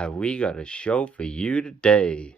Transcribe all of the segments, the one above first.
have we got a show for you today?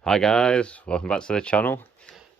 Hi guys, welcome back to the channel.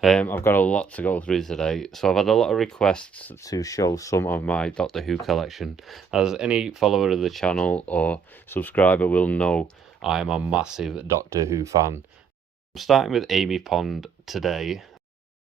I've got a lot to go through today, so I've had a lot of requests to show some of my Doctor Who collection. As any follower of the channel or subscriber will know, I am a massive Doctor Who fan. I'm starting with Amy Pond today,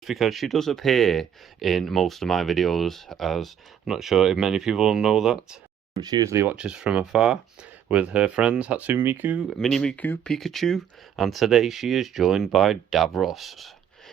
because she does appear in most of my videos, as I'm not sure if many people know that. She usually watches from afar with her friends Hatsumiku, Minimiku, Pikachu, and today she is joined by Davros.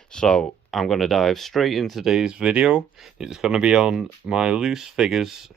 So I'm going to dive straight into today's video. It's going to be on my loose figures,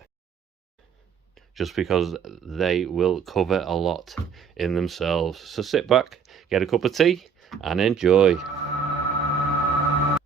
just because they will cover a lot in themselves. So sit back, get a cup of tea, and enjoy.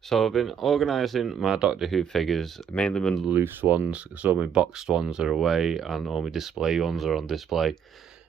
So I've been organising my Doctor Who figures, mainly my loose ones, because all my boxed ones are away and all my display ones are on display.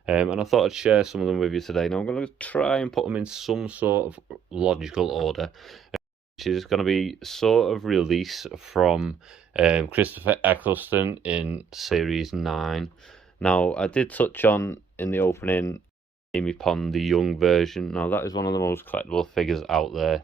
And I thought I'd share some of them with you today. Now I'm going to try and put them in some sort of logical order, which is going to be sort of release from Christopher Eccleston in Series 9. Now I did touch on in the opening Amy Pond, the young version. Now that is one of the most collectible figures out there.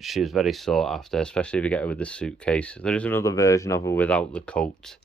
She is very sought after, especially if you get her with the suitcase. There is another version of her without the coat,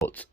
but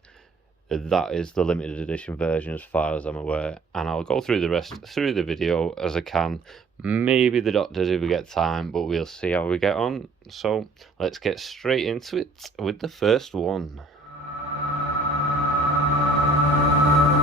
that is the limited edition version as far as I'm aware, and I'll go through the rest through the video as I can. Maybe the Doctors if we get time, but we'll see how we get on. So let's get straight into it with the first one.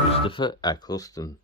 Christopher Eccleston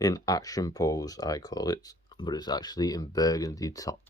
in action pose, I call it, but it's actually in burgundy top.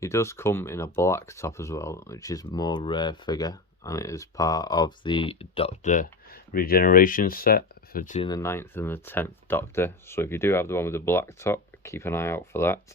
He does come in a black top as well, which is more rare figure, and it is part of the Doctor regeneration set for between the 9th and the 10th Doctor. So if you do have the one with the black top, keep an eye out for that,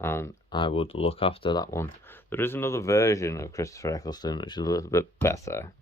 and I would look after that one. There is another version of Christopher Eccleston which is a little bit better,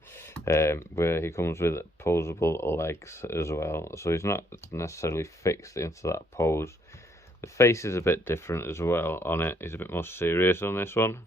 where he comes with posable legs as well, so he's not necessarily fixed into that pose. The face is a bit different as well on it. He's a bit more serious on this one.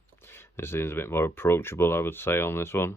This seems a bit more approachable, I would say, on this one.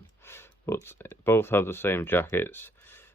But both have the same jackets.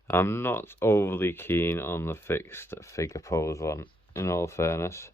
I'm not overly keen on the fixed figure pose one, in all fairness.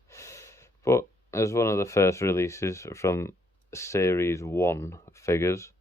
But as one of the first releases from Series 1 figures,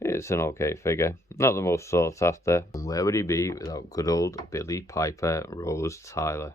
it's an okay figure. Not the most sought after. And where would he be without good old Billie Piper Rose Tyler?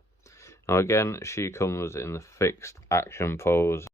Now again, she comes in the fixed action pose.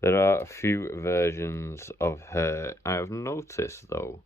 There are a few versions of her. I have noticed though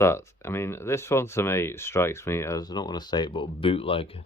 that, I mean, this one to me strikes me as, I don't want to say it, but bootleg,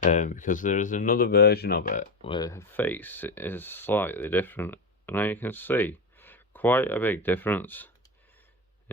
because there is another version of it where her face is slightly different. And now you can see quite a big difference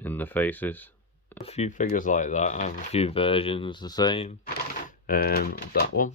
in the faces. A few figures like that, I have a few versions the same. That one.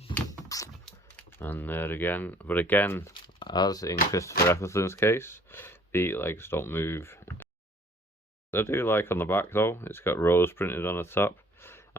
And there again, but again, as in Christopher Eccleston's case, the legs don't move. I do like on the back though, it's got Rose printed on the top,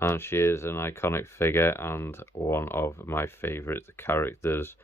and she is an iconic figure and one of my favourite characters.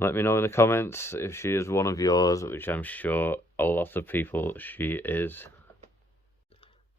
Let me know in the comments if she is one of yours, which I'm sure a lot of people she is.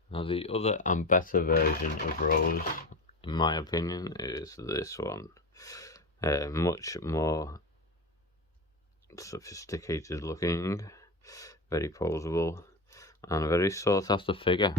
Now the other and better version of Rose, in my opinion, is this one. Much more sophisticated looking, very posable, and a very sought after figure.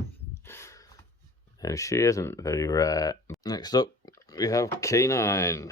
Now she isn't very rare. Next up we have K9,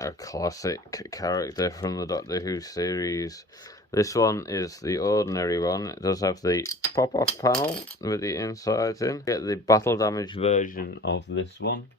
a classic character from the Doctor Who series. This one is the ordinary one. It does have the pop-off panel with the insides in. Get the battle damage version of this one.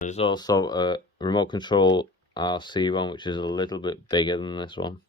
There's also a remote control RC one, which is a little bit bigger than this one.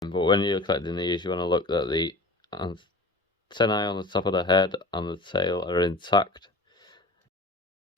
But when you're collecting these, you want to look that the antennae on the top of the head and the tail are intact.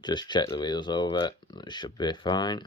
Just check the wheels over, it should be fine.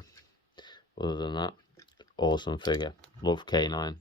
Other than that, awesome figure. Love K9.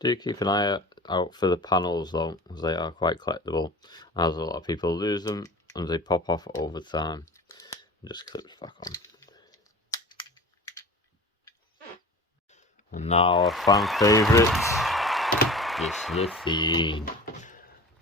Do keep an eye out for the panels though, as they are quite collectible, as a lot of people lose them and they pop off over time. Just clip back on. And now our fan favourite, the Slitheen.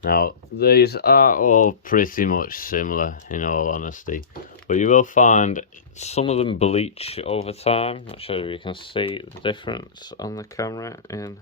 Now, these are all pretty much similar, in all honesty, but you will find some of them bleach over time. Not sure if you can see the difference on the camera in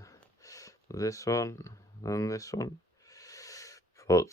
this one and this one, but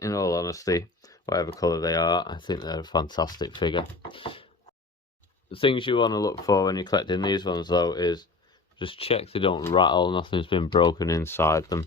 in all honesty, whatever colour they are, I think they're a fantastic figure. The things you want to look for when you're collecting these ones, though, is just check they don't rattle, nothing's been broken inside them.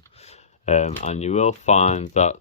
And you will find that,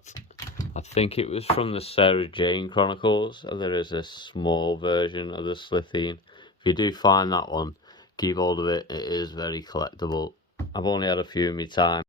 I think it was from the Sarah Jane Chronicles, there is a small version of the Slitheen. If you do find that one, keep hold of it, it is very collectible. I've only had a few in my time,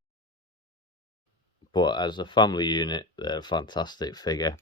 but as a family unit, they're a fantastic figure,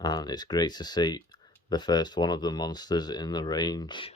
and it's great to see the first one of the monsters in the range.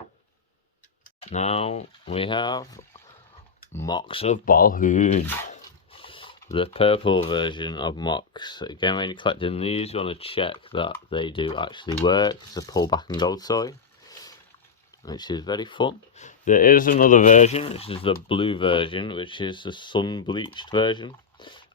Now we have Mox of Balhoun, the purple version of Mox. Again, when you're collecting these, you want to check that they do actually work. It's a pull back and go toy, which is very fun. There is another version, which is the blue version, which is the sun bleached version.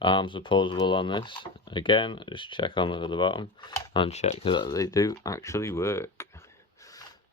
Arms are posable on this. Again, just check on the bottom and check that they do actually work.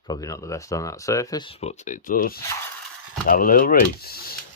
Probably not the best on that surface, but it does. Let's have a little race.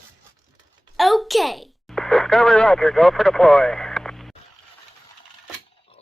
Okay. Discovery Roger, go for deploy.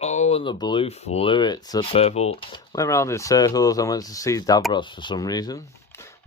Oh, and the blue flew it. The purple went around in circles and went to see Davros for some reason.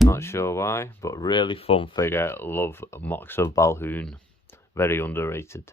Not sure why, but really fun figure. Love Mox of Balhoun. Very underrated.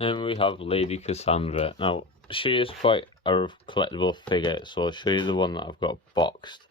And we have Lady Cassandra. Now, she is quite a collectible figure, so I'll show you the one that I've got boxed.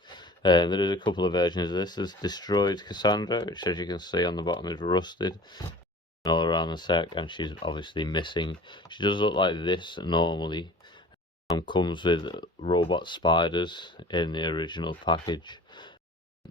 There is a couple of versions of this. There's Destroyed Cassandra, which, as you can see on the bottom, is rusted all around the set, and she's obviously missing. She does look like this normally, and comes with robot spiders in the original package.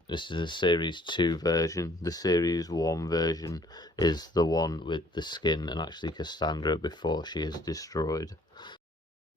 This is a Series 2 version. The Series 1 version is the one with the skin and actually Cassandra before she is destroyed.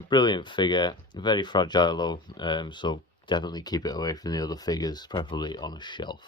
Brilliant figure, very fragile though, so definitely keep it away from the other figures, preferably on a shelf.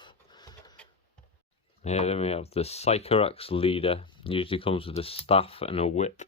Here then we have the Sycorax leader. Usually comes with a staff and a whip.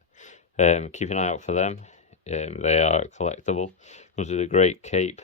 Keep an eye out for them. They are collectible. Comes with a great cape.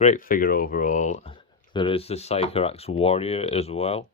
Great figure overall. There is the Sycorax warrior as well.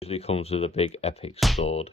Usually comes with a big epic sword.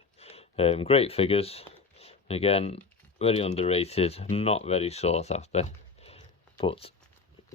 Great figures. Again, very underrated. Not very sought after, but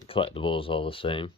collectibles all the same.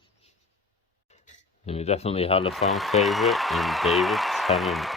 And we definitely had a fan favourite in David Tennant,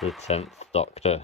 the 10th Doctor.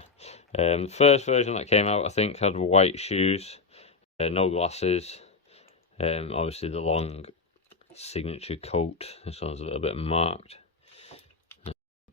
The first version that came out, I think, had white shoes, no glasses, obviously the long signature coat. This one's a little bit marked.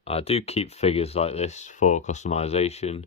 I do keep figures like this for customization,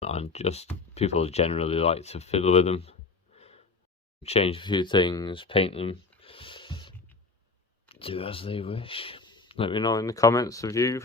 and just people generally like to fiddle with them, change a few things, paint them, do as they wish. Let me know in the comments if you've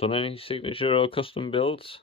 done any signature or custom builds.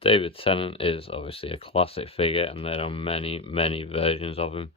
David Tennant is obviously a classic figure, and there are many versions of him.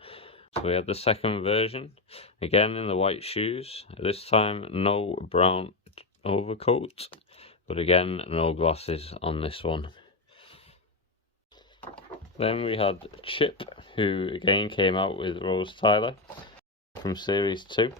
So we have the second version, again in the white shoes, this time no brown overcoat, but again no glasses on this one. Then we had Chip, who again came out with Rose Tyler from Series 2.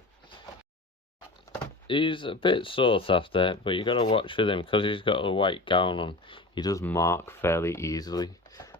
He's a bit sought after, but you got to watch with him because he's got a white gown on. He does mark fairly easily,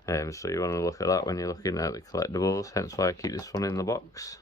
so you want to look at that when you're looking at the collectibles, hence why I keep this one in the box.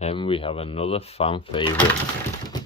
Then we have another fan favourite,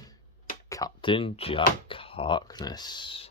Captain Jack Harkness.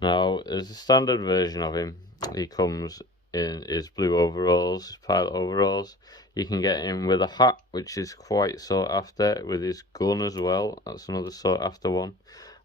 Now, there's a standard version of him. He comes in his blue overalls, his pilot overalls. You can get him with a hat, which is quite sought after, with his gun as well. That's another sought after one.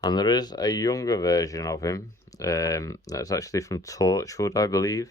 And there is a younger version of him, that's actually from Torchwood, I believe.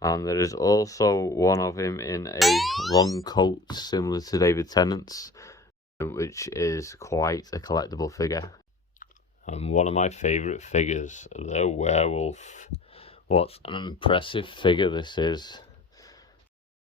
And there is also one of him in a long coat similar to David Tennant's, which is quite a collectible figure. And one of my favourite figures, the werewolf. What an impressive figure this is.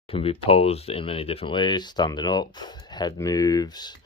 Can be posed in many different ways, standing up, head moves,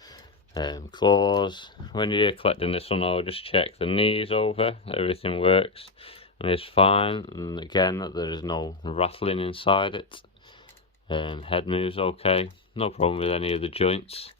claws. When you're collecting this one, I'll just check the knees over, everything works and is fine, and again there is no rattling inside it. Head moves okay, no problem with any of the joints.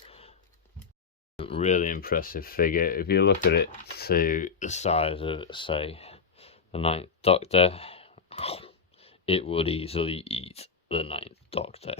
Really impressive figure. If you look at it to the size of, say, the Ninth Doctor, it would easily eat the Ninth Doctor.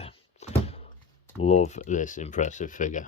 Love this impressive figure.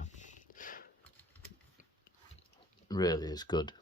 Really is good.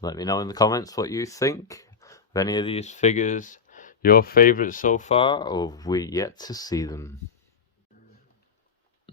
Let me know in the comments what you think of any of these figures, your favourites so far, or have we yet to see them?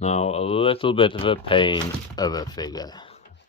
Now, a little bit of a pain of a figure.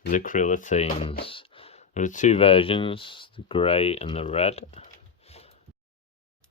The Krillitines. There are two versions, the grey and the red.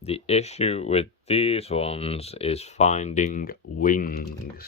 The issue with these ones is finding wings.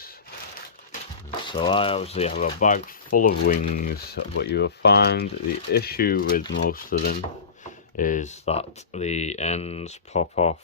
So I obviously have a bag full of wings, but you will find the issue with most of them is that the ends pop off.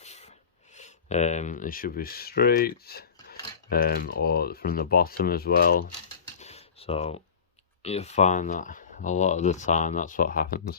They should be straight, or from the bottom as well. So you'll find that a lot of the time that's what happens.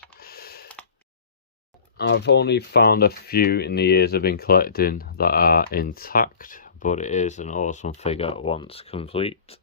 I've only found a few in the years I've been collecting that are intact, but it is an awesome figure once complete.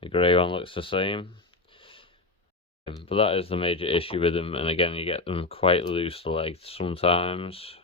The grey one looks the same, but that is the major issue with them, and again you get them quite loose legged sometimes.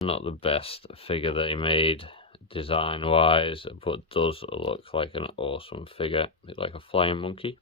Not the best figure they made design wise, but does look like an awesome figure, like a flying monkey,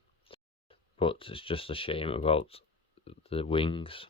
but it's just a shame about the wings.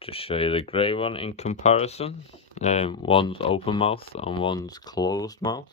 Just show you the grey one in comparison. One's open mouth and one's closed mouth.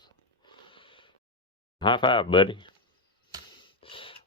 High five, buddy.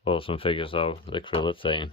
Awesome figures though, the Krillitine.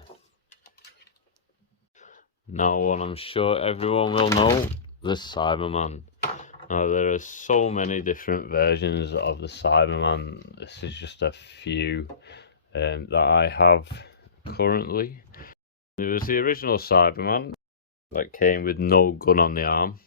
Now one I'm sure everyone will know, the Cyberman. Now there are so many different versions of the Cyberman. This is just a few that I have currently. There was the original Cyberman that came with no gun on the arm.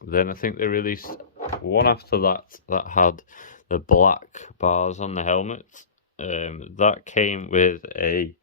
Then I think they released one after that that had the black bars on the helmet. That came with a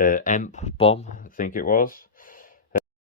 EMP bomb, I think it was.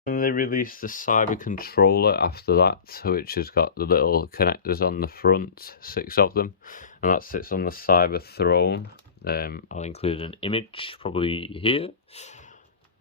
And they released the cyber controller after that, which has got the little connectors on the front, 6 of them, and that sits on the cyber throne. I'll include an image probably here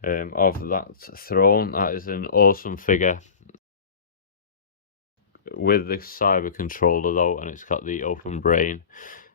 of that throne. That is an awesome figure with the cyber controller though, and it's got the open brain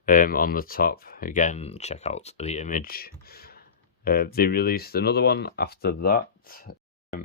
on the top. Again, check out the image. They released another one after that,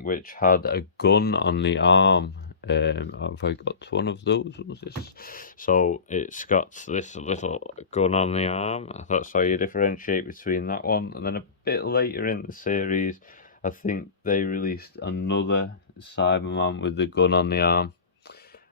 which had a gun on the arm. Have I got one of those? What's this? So it's got this little gun on the arm. That's how you differentiate between that one. And then a bit later in the series, I think they released another Cyberman with the gun on the arm.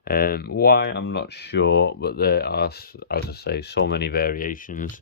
Why, I'm not sure, but there are, as I say, so many variations.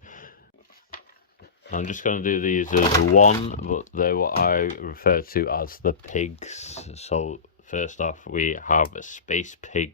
I'm just going to do these as one, but they're what I refer to as the pigs. So first off, we have a space pig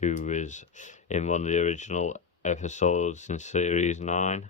who is in one of the original episodes in series 9.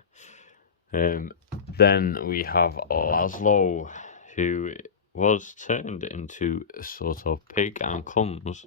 Then we have Laszlo, who was turned into a sort of pig and comes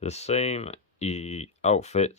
the same outfit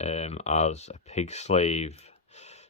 as a pig slave.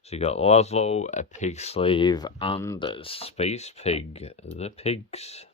So you got Laszlo, a pig slave, and a space pig, the pigs.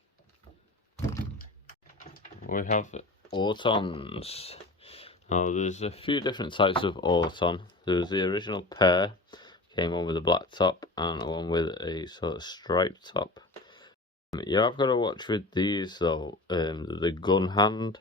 We have Autons. Now there's a few different types of Auton. There's the original pair, came on with a black top and one with a sort of striped top. You have got to watch with these though, the gun hand.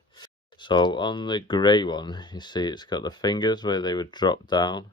So on the grey one, you see it's got the fingers where they would drop down.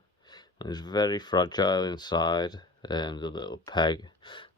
It's very fragile inside, the little peg,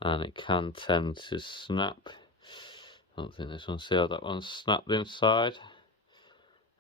and it can tend to snap. I don't think this one, see how that one's snapped inside.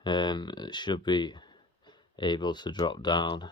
It should be able to drop down.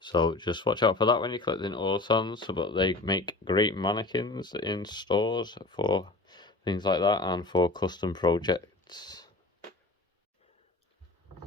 So just watch out for that when you're collecting Autons, but they make great mannequins in stores for things like that and for custom projects.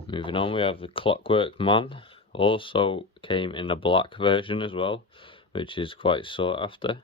Moving on, we have the Clockwork Man, Also came in a black version as well, which is quite sought after.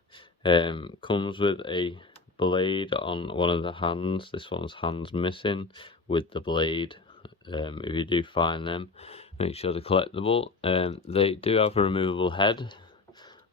Comes with a blade on one of the hands. This one's hand's missing with the blade. If you do find them, make sure they're collectible. They do have a removable head,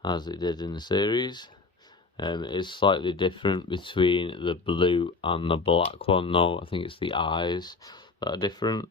as it did in the series. It is slightly different between the blue and the black one though. I think it's the eyes that are different.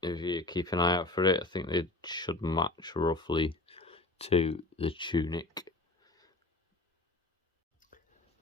If you keep an eye out for it, I think they should match roughly to the tunic.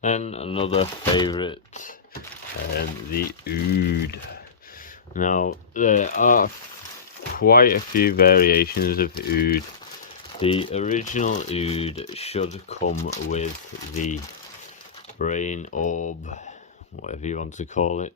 And another favourite, the Ood. Now, there are quite a few variations of Ood. The original Ood should come with the brain orb, whatever you want to call it,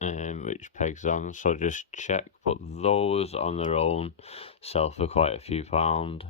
which pegs on, so just check. But those on their own sell for quite a few £.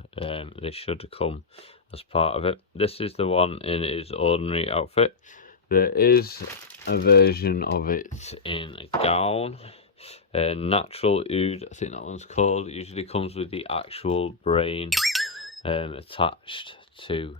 They should come as part of it. This is the one in its ordinary outfit. There is a version of it in a gown. Natural Ood, I think that one's called. It usually comes with the actual brain attached to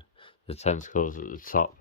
the tentacles at the top.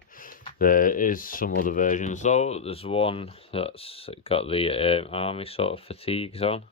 There is some other versions though. There's one that's got the army sort of fatigues on,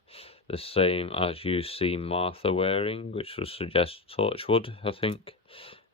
the same as you see Martha wearing, which would suggest Torchwood, I think.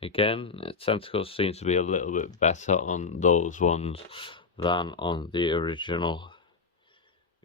Again, the tentacles seem to be a little bit better on those ones than on the original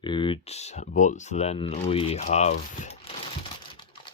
Oods. But then we have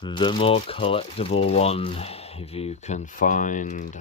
the more collectible one, if you can find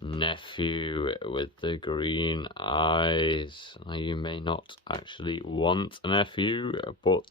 Nephew with the green eyes. Now, you may not actually want a Nephew, but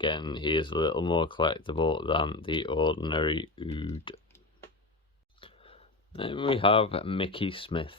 again, he is a little more collectible than the ordinary Ood. Then we have Mickey Smith.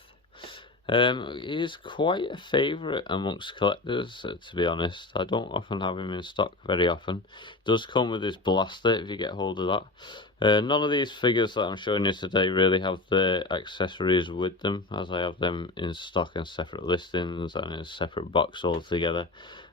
He is quite a favourite amongst collectors, to be honest. I don't often have him in stock very often. Does come with his blaster if you get hold of that. None of these figures that I'm showing you today really have the accessories with them, as I have them in stock in separate listings and in a separate box altogether.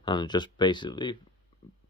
And just basically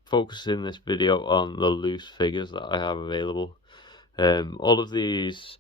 focusing this video on the loose figures that I have available. All of these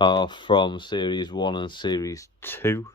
are from Series 1 and Series 2.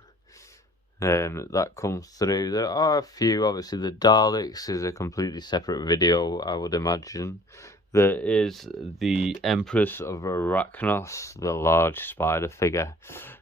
That comes through. There are a few, obviously the Daleks is a completely separate video, I would imagine. There is the Empress of Arachnos, the large spider figure,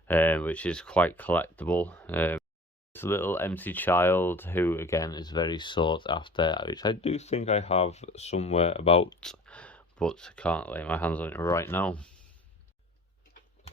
which is quite collectible. It's a little empty child who, again, is very sought after, which I do think I have somewhere about, but can't lay my hands on it right now.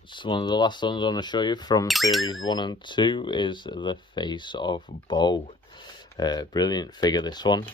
So one of the last ones I want to show you from Series 1 and 2 is the Face of Bo. Brilliant figure, this one.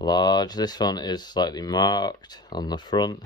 Large. This one is slightly marked on the front,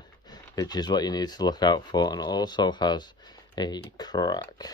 which is what you need to look out for, and also has a crack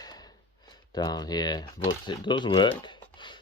down here, but it does work.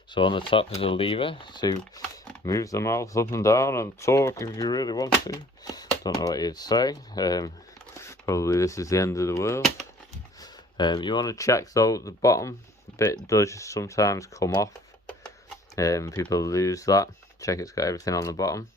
So on the top is a lever to move the mouth up and down and talk if you really want to. Don't know what you'd say. Probably this is the end of the world. You want to check though, the bottom bit does sometimes come off. People lose that. Check it's got everything on the bottom.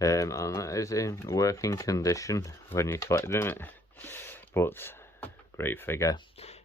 And that is in working condition when you're collecting it. But great figure.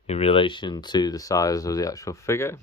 In relation to the size of the actual figure,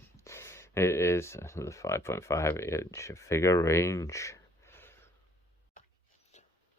it is the 5.5 inch figure range.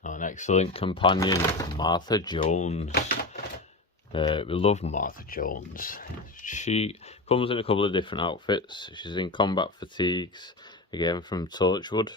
An excellent companion, Martha Jones. We love Martha Jones. She comes in a couple of different outfits. She's in combat fatigues, again from Torchwood.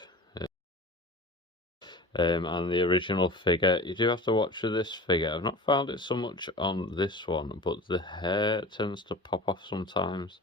And the original figure, you do have to watch for this figure. I've not found it so much on this one, but the hair tends to pop off sometimes.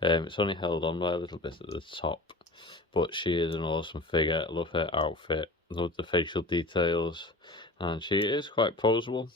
It's only held on by a little bit at the top. But she is an awesome figure. I love her outfit. Love the facial details, and she is quite poseable,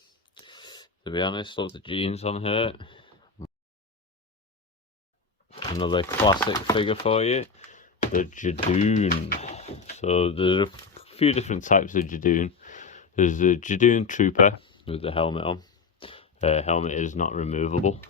to be honest. Love the jeans on her. Another classic figure for you, the Jadoon. So there's a few different types of Jadoon. There's the Jadoon Trooper with the helmet on. Helmet is not removable.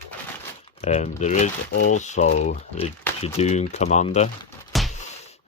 There is also the Jadoon Commander.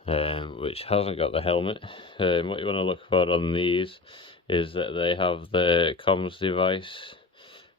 which hasn't got the helmet. What you want to look for on these is that they have the comms device,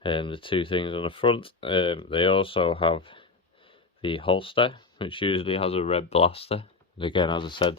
the two things on the front. They also have the holster, which usually has a red blaster. Again, as I said,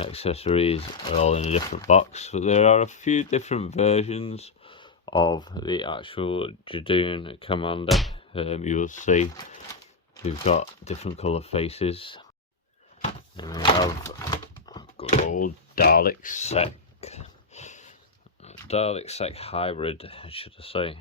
accessories are all in a different box, but there are a few different versions of the actual Jadoon Commander. You will see we've got different colour faces, and we have good old Dalek Sec hybrid, should I say,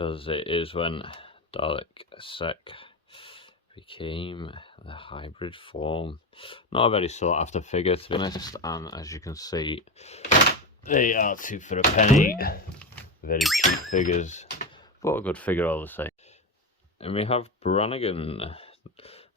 as it is when Dalek Sec became the hybrid form. Not a very sought after figure, to be honest, and as you can see, they are 2 for a penny. Very cheap figures, but a good figure all the same. And we have Brannigan.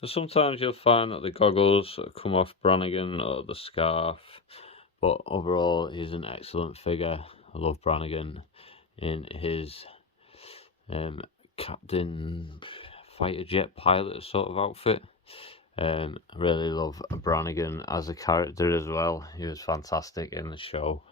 So sometimes you'll find that the goggles come off Brannigan or the scarf, but overall he's an excellent figure. I love Brannigan in his captain fighter jet pilot sort of outfit. I really love Brannigan as a character as well. He was fantastic in the show.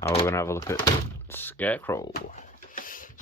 Now we're going to have a look at Scarecrow.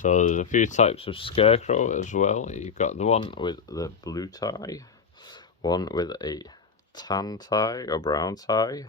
So there's a few types of Scarecrow as well. You've got the one with the blue tie, one with a tan tie or brown tie,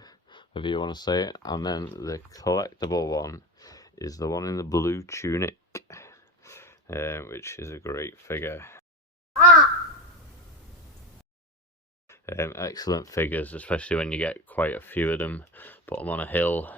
if you want to say it, and then the collectible one is the one in the blue tunic, which is a great figure. Excellent figures, especially when you get quite a few of them. Put them on a hill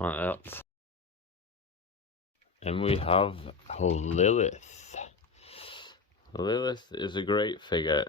like that. And we have Lilith. Lilith is a great figure.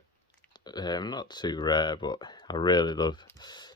Not too rare, but I really love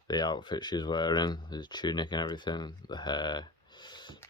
the outfit she's wearing, the tunic and everything, the hair.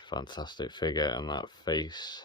Fantastic figure, and that face.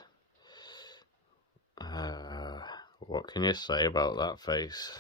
What can you say about that face?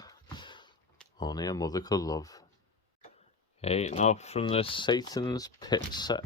Only a mother could love. Okay, now from the Satan's Pit set,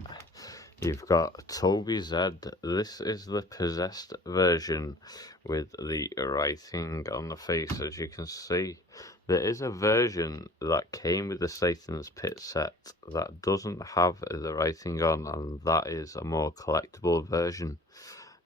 you've got Toby Zed. This is the possessed version with the writing on the face, as you can see. There is a version that came with the Satan's Pit set that doesn't have the writing on, and that is a more collectible version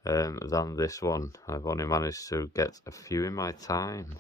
than this one. I've only managed to get a few in my time.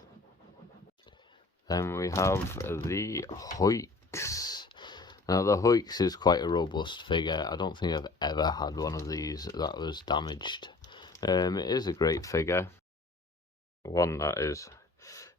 Then we have the Hoiks. Now the Hoiks is quite a robust figure. I don't think I've ever had one of these that was damaged. It is a great figure. One that is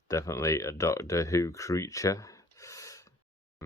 definitely a Doctor Who creature.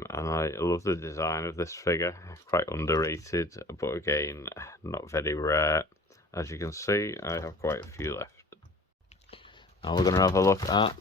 And I love the design of this figure. Quite underrated, but again, not very rare. As you can see, I have quite a few left. Now we're going to have a look at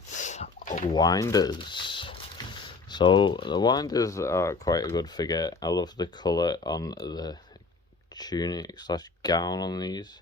Winders. So the Winders are quite a good figure. I love the colour on the tunic / gown on these.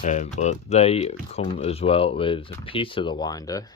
But they come as well with Peter the Winder,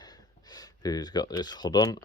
who's got this hood on.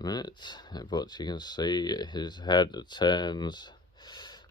But you can see his head turns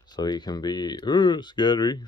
so he can be scary,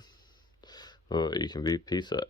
or he can be Peter.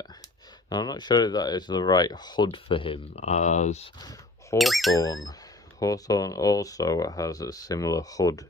Now, I'm not sure if that is the right hood for him, as Hawthorne also has a similar hood.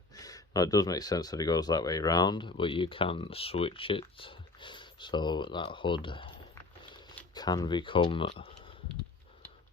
Now, it does make sense that it goes that way around, but you can switch it so that hood can become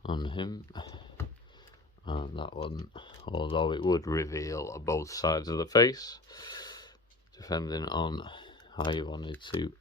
on him, and that one, although it would reveal both sides of the face depending on how you wanted to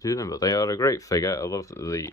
do them. But they are a great figure. I love the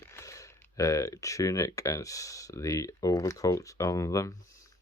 tunic and the overcoat on them.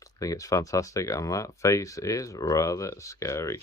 I think it's fantastic, and that face is rather scary.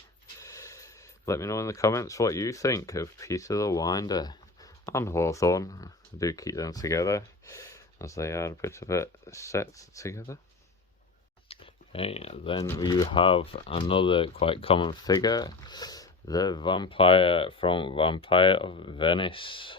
Let me know in the comments what you think of Peter the Winder and Hawthorne. I do keep them together, as they are a bit of a set together. Okay, then we have another quite common figure, the vampire from Vampire of Venice.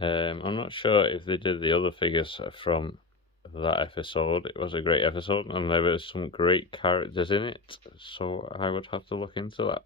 I'm not sure if they did the other figures from that episode. It was a great episode, and there were some great characters in it, so I would have to look into that.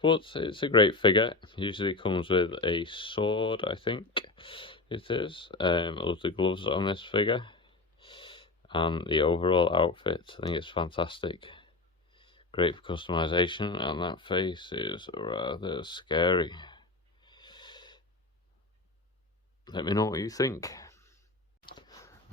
But it's a great figure. It usually comes with a sword, I think it is. I love the gloves on this figure. and the overall outfit, I think it's fantastic. Great for customization, and that face is rather scary. Let me know what you think.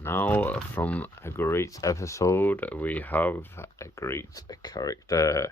Now, from a great episode, we have a great character,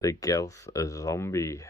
the Gelf zombie.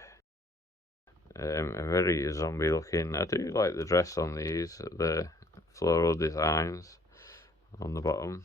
A very zombie looking. I do like the dress on these, the floral designs on the bottom.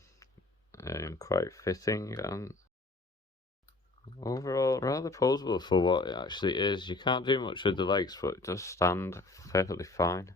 Quite fitting and overall rather posable for what it actually is. You can't do much with the legs, but it does stand perfectly fine.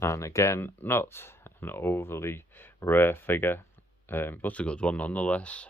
And again, not an overly rare figure, but a good one nonetheless.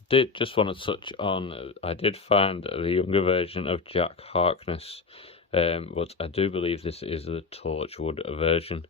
I did just want to touch on, I did find the younger version of Jack Harkness, but I do believe this is the Torchwood version.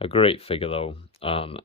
A great figure though, and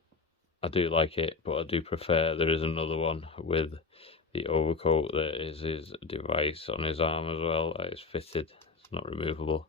I do like it, but I do prefer there is another one with the overcoat. There is his device on his arm as well. It's fitted, it's not removable.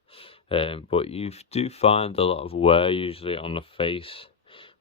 But you do find a lot of wear usually on the face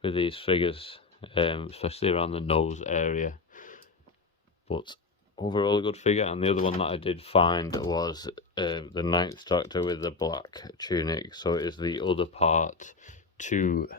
with these figures, especially around the nose area. But overall a good figure. And the other one that I did find was the 9th Doctor with the black tunic. So it is the other part to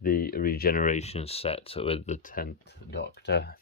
the regeneration set with the 10th Doctor.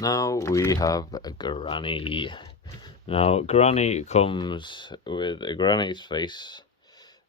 Now we have a Granny. Now Granny comes with a Granny's face,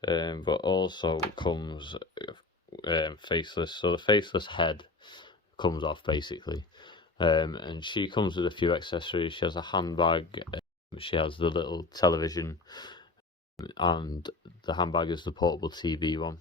but also comes faceless. So the faceless head comes off basically, and she comes with a few accessories. She has a handbag, she has the little television, and the handbag is the portable TV one.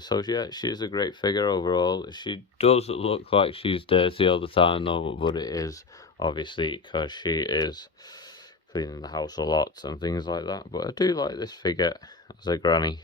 So yeah, she's a great figure overall. She does look like she's dirty all the time though, but it is obviously because she is cleaning the house a lot and things like that. But I do like this figure as a granny.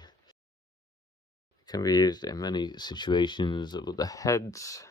It can be used in many situations, but the heads,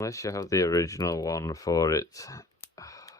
unless you have the original one for it,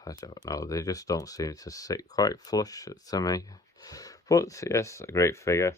I don't know, they just don't seem to sit quite flush to me. But yes, a great figure.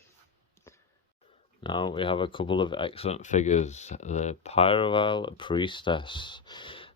Now we have a couple of excellent figures. The Pyrovile Priestess.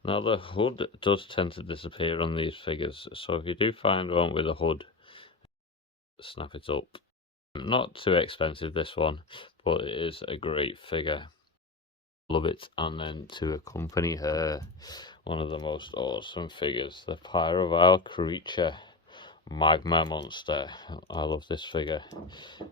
Now the hood does tend to disappear on these figures, so if you do find one with a hood, snap it up. Not too expensive this one, but it is a great figure. Love it. And then to accompany her, one of the most awesome figures, the Pyrovile Creature Magma Monster. I love this figure.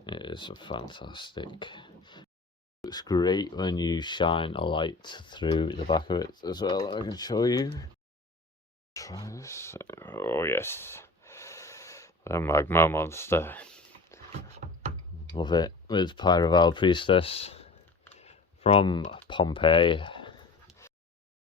It is fantastic. Looks great when you shine a light through the back of it as well. I can show you. Try this. Oh yes, the Magma Monster. Love it. With Pyrovile Priestess from Pompeii.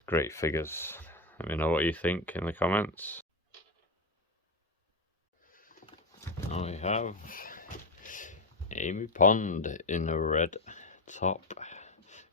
Great figures. Let me know what you think in the comments. Now we have Amy Pond in a red top.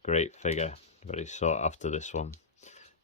Great figure. Very sought after this one.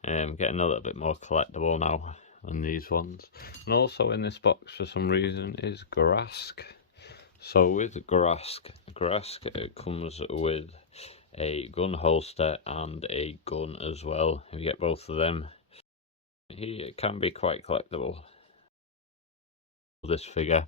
Getting a little bit more collectible now than these ones. And also in this box for some reason is Grask. So with Grask it comes with a gun holster and a gun as well. If you get both of them, he can be quite collectible. This figure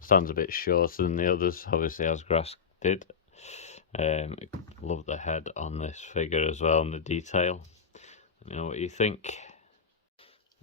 stands a bit shorter than the others, obviously, as Grask did. Love the head on this figure as well and the detail. Let me know what you think.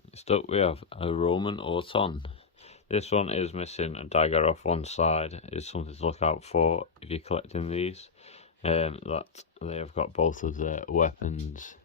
Next up we have a Roman Auton. This one is missing a dagger off one side. It's something to look out for if you're collecting these. That they have got both of their weapons.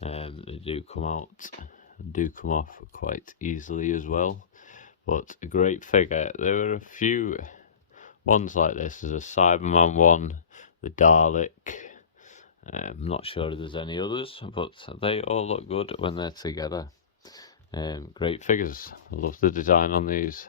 They do come out and do come off quite easily as well. But a great figure. There were a few ones like this. There's a Cyberman one, the Dalek. I'm not sure if there's any others, but they all look good when they're together. Great figures. I love the design on these.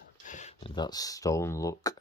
And that stone look.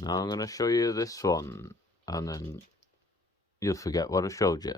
Now I'm going to show you this one, and then you'll forget what I showed you.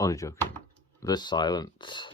Only joking. The Silence.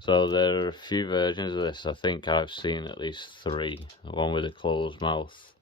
So there are a few versions of this. I think I've seen at least 3. One with a closed mouth,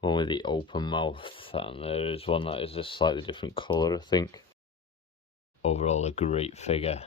one with the open mouth, and there is one that is a slightly different colour, I think. overall a great figure.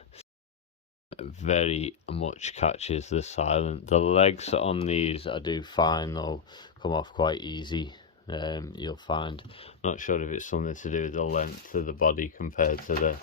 Very much catches the silent. The legs on these I do find though come off quite easy. You'll find, not sure if it's something to do with the length of the body compared to the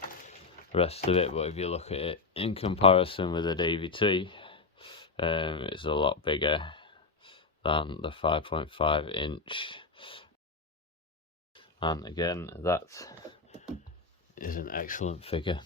rest of it, but if you look at it in comparison with a David T, it's a lot bigger than the 5.5 inch, and again that is an excellent figure.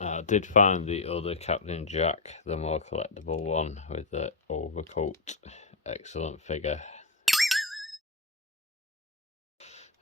I did find the other Captain Jack, the more collectible one with the overcoat, excellent figure.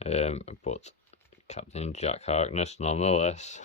But Captain Jack Harkness nonetheless,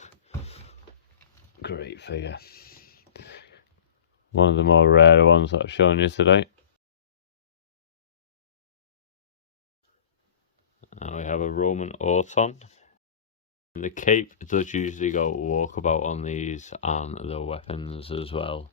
great figure. One of the more rare ones that I've shown you today. And we have a Roman Auton. The cape does usually go walkabout on these, and the weapons as well.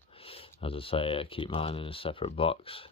As I say, I keep mine in a separate box,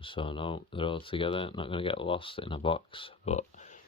so I know they're all together, not going to get lost in a box. But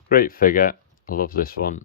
great figure, I love this one.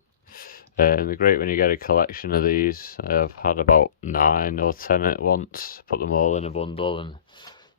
And they're great when you get a collection of these. I've had about 9 or 10 at once, put them all in a bundle, and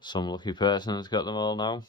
some lucky person has got them all now.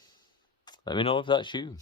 Let me know if that's you.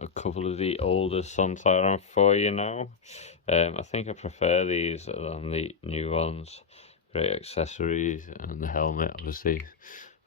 A couple of the older Sunfire for you now. I think I prefer these than the new ones. Great accessories, and the helmet obviously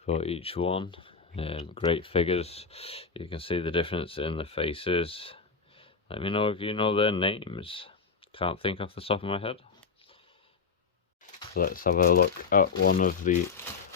for each one. Great figures. You can see the difference in the faces. Let me know if you know their names. Can't think off the top of my head. Let's have a look at one of the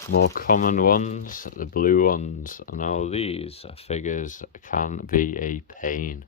more common ones, the blue ones. Now these figures can be a pain.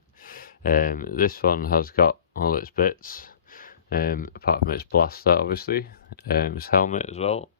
This one has got all its bits, apart from its blaster obviously. Its helmet as well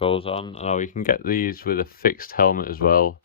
goes on. Now you can get these with a fixed helmet as well.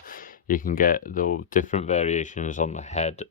You can get the different variations on the head,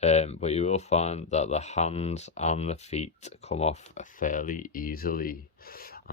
but you will find that the hands and the feet come off fairly easily.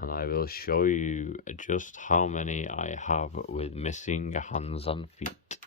And I will show you just how many I have with missing hands and feet.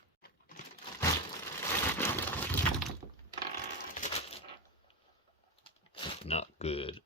Not good.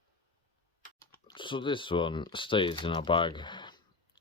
So this one stays in a bag.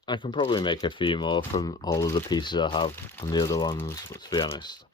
I can probably make a few more from all of the pieces I have on the other ones, but to be honest,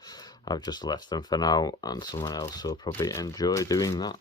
I've just left them for now, and someone else will probably enjoy doing that.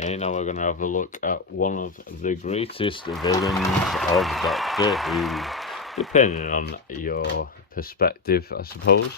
Okay, now we're going to have a look at one of the greatest villains of Doctor Who, depending on your perspective, I suppose,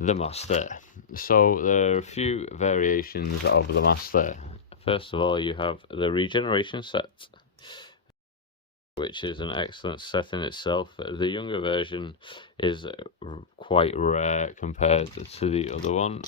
the Master. So there are a few variations of the Master. First of all, you have the Regeneration set, which is an excellent set in itself. The younger version is quite rare compared to the other one.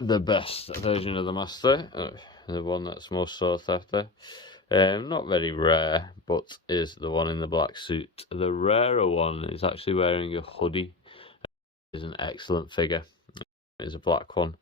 The best version of the Master, the one that's most sought after, not very rare, but is the one in the black suit. The rarer one is actually wearing a hoodie. It's an excellent figure. It's a black one.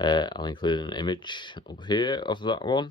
I'll include an image up here of that one,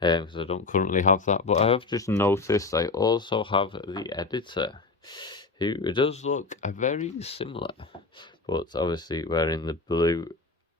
because I don't currently have that, but I have just noticed I also have the editor, who does look very similar, but obviously wearing the blue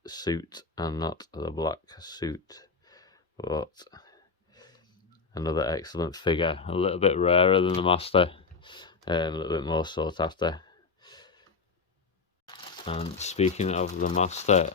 suit and not the black suit. But another excellent figure, a little bit rarer than the Master, a little bit more sought after. And speaking of the Master,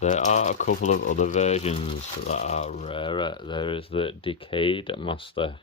there are a couple of other versions that are rarer. There is the Decayed Master,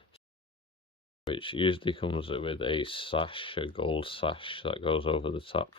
which usually comes with a sash, a gold sash that goes over the top.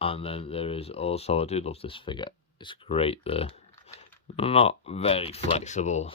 And then there is also, I do love this figure, it's great, they're not very flexible,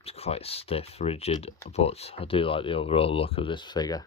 it's quite stiff, rigid, but I do like the overall look of this figure.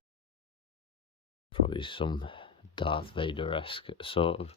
Probably some Darth Vader-esque sort of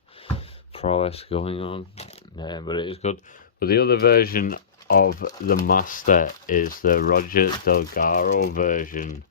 prowess going on, but it is good. But the other version of the Master is the Roger Delgado version,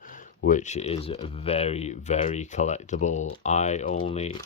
which is very, very collectible. I only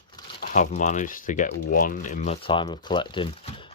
have managed to get one in my time of collecting,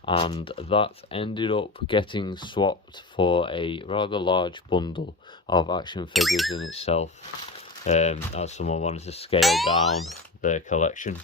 and that ended up getting swapped for a rather large bundle of action figures in itself, as someone wanted to scale down their collection,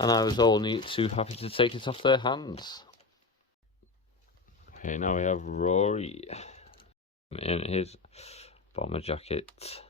and I was only too happy to take it off their hands. Okay, now we have Rory in his bomber jacket,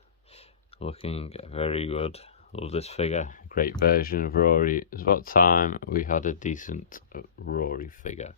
looking very good. Love this figure, great version of Rory. It's about time we had a decent Rory figure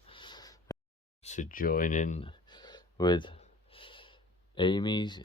to join in with Amy's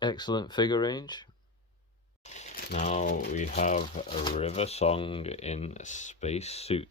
excellent figure range. Now we have a River Song in space suit.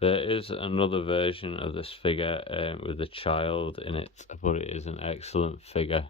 There is another version of this figure with a child in it, but it is an excellent figure.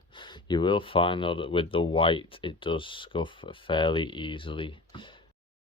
You will find though that with the white it does scuff fairly easily.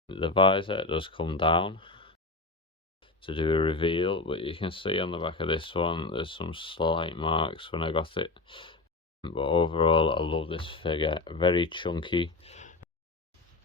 The visor does come down to do a reveal, but you can see on the back of this one there's some slight marks when I got it. But overall I love this figure, very chunky.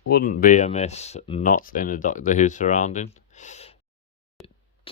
Wouldn't be amiss not in a Doctor Who surrounding.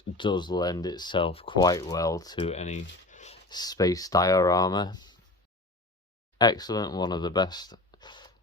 It does lend itself quite well to any space diorama. Excellent, one of the best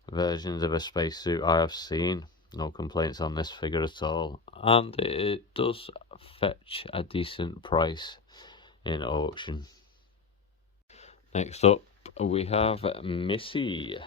versions of a spacesuit I have seen. No complaints on this figure at all, and it does fetch a decent price in auction. Next up we have Missy.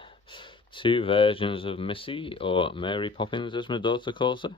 Two versions of Missy, or Mary Poppins as my daughter calls her.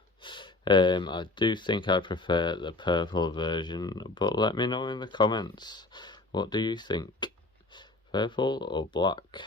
I do think I prefer the purple version, but let me know in the comments. What do you think? Purple or black?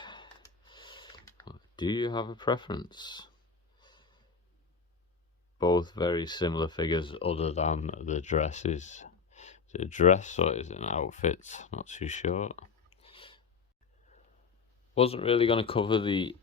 Do you have a preference? Both very similar figures other than the dresses. Is it a dress or is it an outfit? Not too sure. Wasn't really going to cover the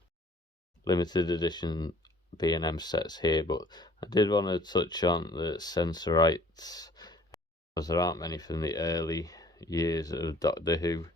limited edition B&M sets here, but I did want to touch on the Sensorites, as there aren't many from the early years of Doctor Who.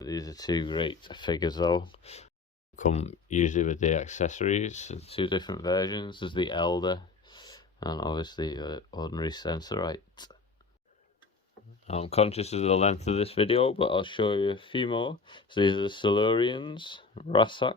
These are two great figures though. Come usually with the accessories, two different versions. There's the Elder and obviously the ordinary Sensorite. I'm conscious of the length of this video, but I'll show you a few more. So these are the Silurians. Rassak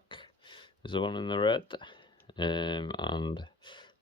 is the one in the red, and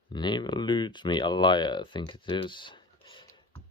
name eludes me, Alaya I think it is,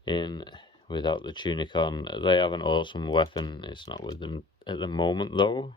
in without the tunic on. They have an awesome weapon. It's not with them at the moment though,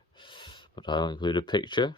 but I'll include a picture.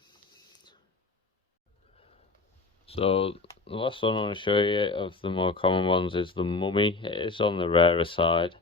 So the last one I want to show you of the more common ones is the Mummy. It is on the rarer side.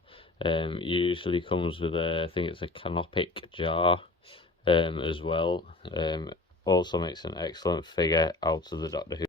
Usually comes with a, I think it's a canopic jar as well. Also makes an excellent figure out of the Doctor Who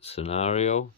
scenario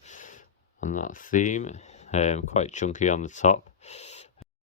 and that theme. Quite chunky on the top,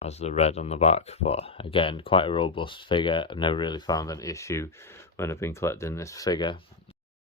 as the red on the back, but again quite a robust figure. I've never really found an issue when I've been collecting this figure,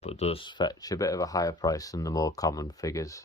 but does fetch a bit of a higher price than the more common figures.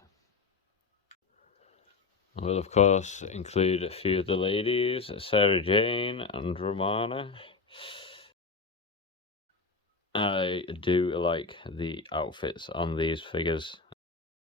I will of course include a few of the ladies, Sarah Jane and Romana. I do like the outfits on these figures.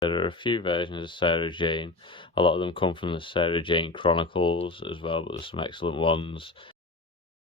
There are a few versions of Sarah Jane. A lot of them come from the Sarah Jane Chronicles as well, but there's some excellent ones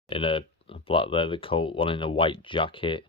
in a black leather coat, one in a white jacket.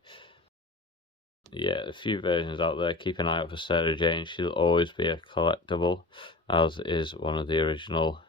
Yeah, a few versions out there. Keep an eye out for Sarah Jane. She'll always be a collectible, as is one of the original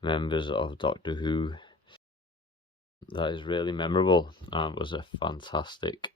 members of Doctor Who. That is really memorable and was a fantastic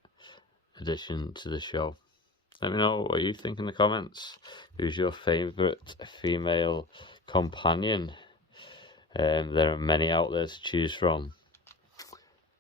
addition to the show. Let me know what you think in the comments. Who's your favourite female companion? There are many out there to choose from.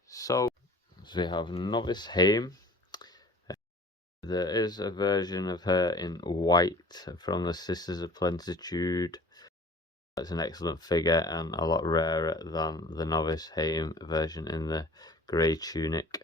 So we have Novice Haim. There is a version of her in white from the Sisters of Plenitude. That's an excellent figure and a lot rarer than the Novice Haim version in the grey tunic.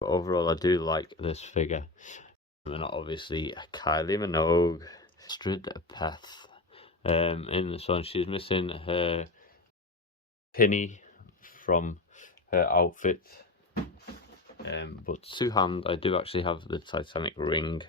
But overall I do like this figure. And obviously Kylie Minogue. Astrid Peth. In this one she's missing her pinny from her outfit. But to hand, I do actually have the Titanic ring.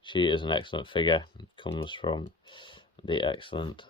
She is an excellent figure. It comes from the excellent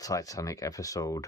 Titanic episode.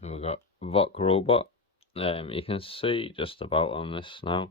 And we've got Vok Robot. You can see just about on this now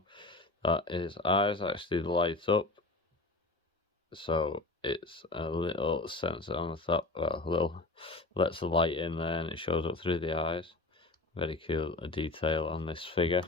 that his eyes actually light up, so it's a little sensor on the top, well, a little lets the light in there and it shows up through the eyes. Very cool detail on this figure.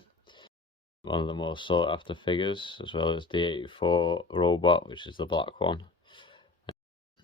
One of the most sought after figures, as well as the 84 robot, which is the black one.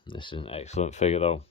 This is an excellent figure though.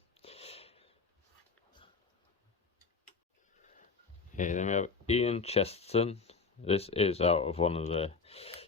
Okay, then we have Ian Chesterton. This is out of one of the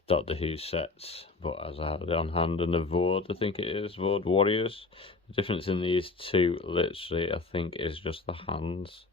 Doctor Who sets, but as I have it on hand, and the Vord, I think it is, Vord Warriors. The difference in these two, literally, I think, is just the hands.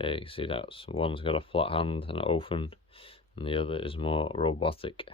You can see that one's got a flat hand and open, and the other is more robotic.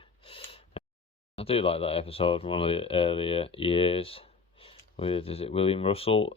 I do like that episode from one of the earlier years with, is it William Russell?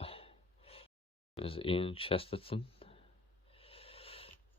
Is it Ian Chesterton?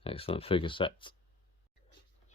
Excellent figure set.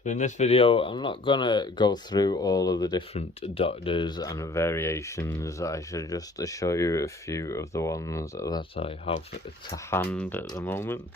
So in this video, I'm not gonna go through all of the different Doctors and variations. I should just show you a few of the ones that I have to hand at the moment.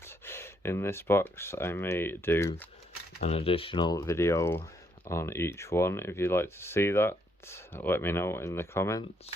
In this box, I may do an additional video on each one. If you'd like to see that, let me know in the comments.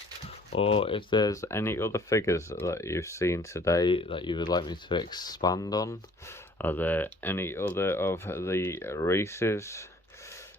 Or if there's any other figures that you've seen today that you would like me to expand on. Are there any other of the races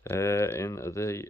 in the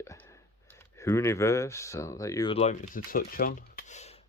Whoniverse that you would like me to touch on?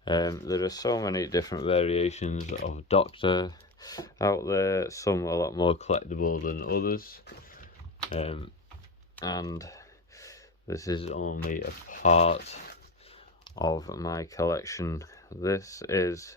There are so many different variations of Doctor out there, some a lot more collectible than others. And this is only a part of my collection. This is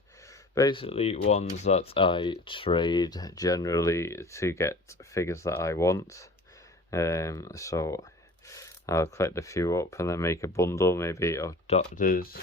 basically ones that I trade generally to get figures that I want. So I'll collect a few up and then make a bundle, maybe of Doctors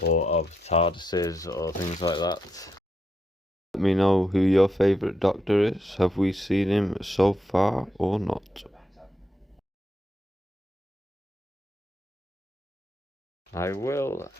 or of TARDISes or things like that. Let me know who your favourite Doctor is. Have we seen him so far or not? I will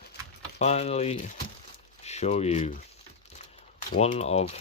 finally show you one of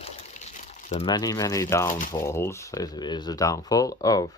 the many downfalls, as it is a downfall, of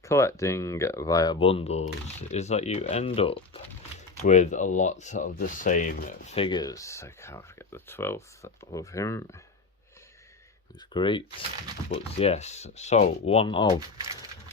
collecting via bundles, is that you end up with a lot of the same figures. I can't forget the 12th of him. It's great. But yes, so one of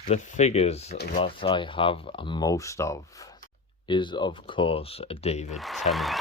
the figures that I have most of is, of course, David Tennant.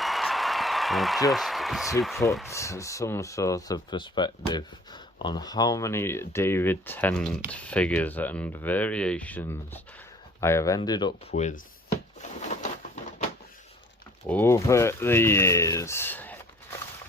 Now, just to put some sort of perspective on how many David Tennant figures and variations I have ended up with over the years,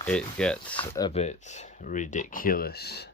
it gets a bit ridiculous.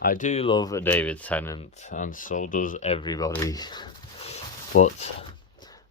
I do love David Tennant, and so does everybody, but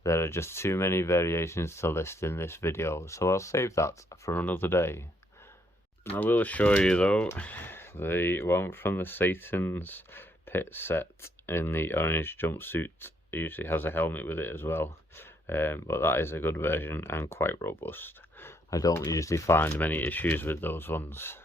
there are just too many variations to list in this video, so I'll save that for another day. I will show you though the one from the Satan's Pit set in the orange jumpsuit. It usually has a helmet with it as well, but that is a good version and quite robust. I don't usually find many issues with those ones.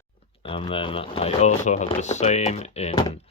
And then I also have the same in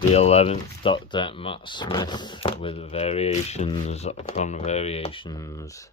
the 11th Doctor, Matt Smith, with variations from variations.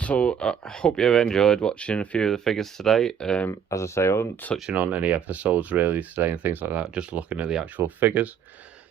So I hope you've enjoyed watching a few of the figures today. As I say, I wasn't touching on any episodes really today and things like that, just looking at the actual figures.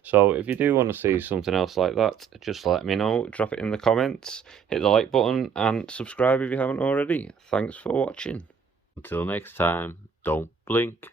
So if you do want to see something else like that, just let me know, drop it in the comments, hit the like button and subscribe if you haven't already. Thanks for watching. Until next time, don't blink.